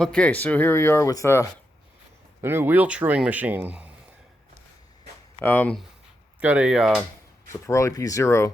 Okay, so here we are with the new wheel truing machine. Got the Pirelli P0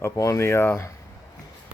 up on the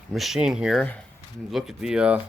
machine here. Look at the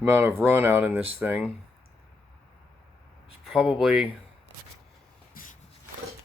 amount of run out in this thing. It's probably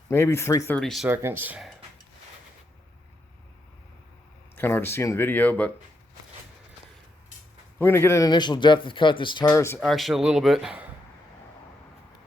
maybe 330 seconds. Kind of hard to see in the video, but we're going to get an initial depth of cut. This tire is actually a little bit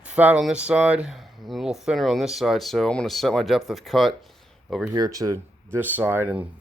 fat on this side and a little thinner on this side, so I'm going to set my depth of cut over here to this side and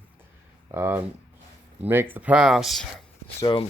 make the pass. So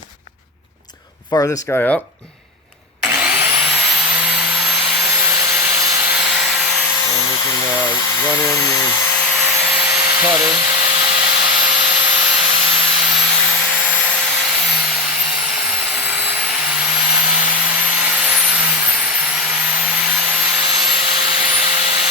fire this guy up. And we can run in the cutter.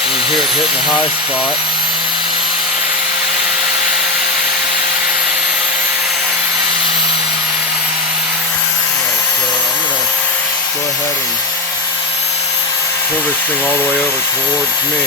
You can hear it hitting the high spot. Alright, so I'm going to go ahead and pull this thing all the way over towards me.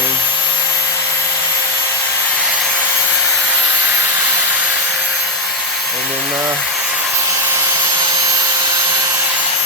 And then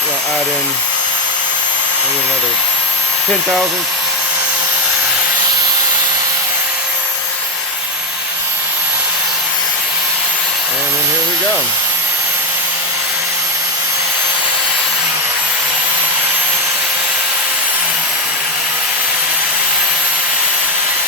we'll add in maybe another 10 thousandths. And then here we go.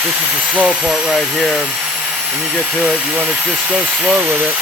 This is the slow part right here. When you get to it, you want to just go slow with it.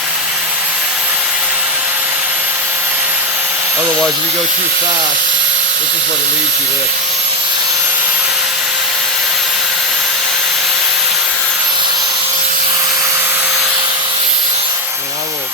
Otherwise, if you go too fast, this is what it leaves you with. And I will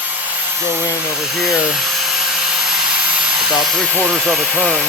go in over here about 3/4 of a turn.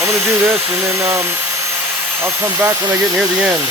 I'm going to do this and then I'll come back when I get near the end.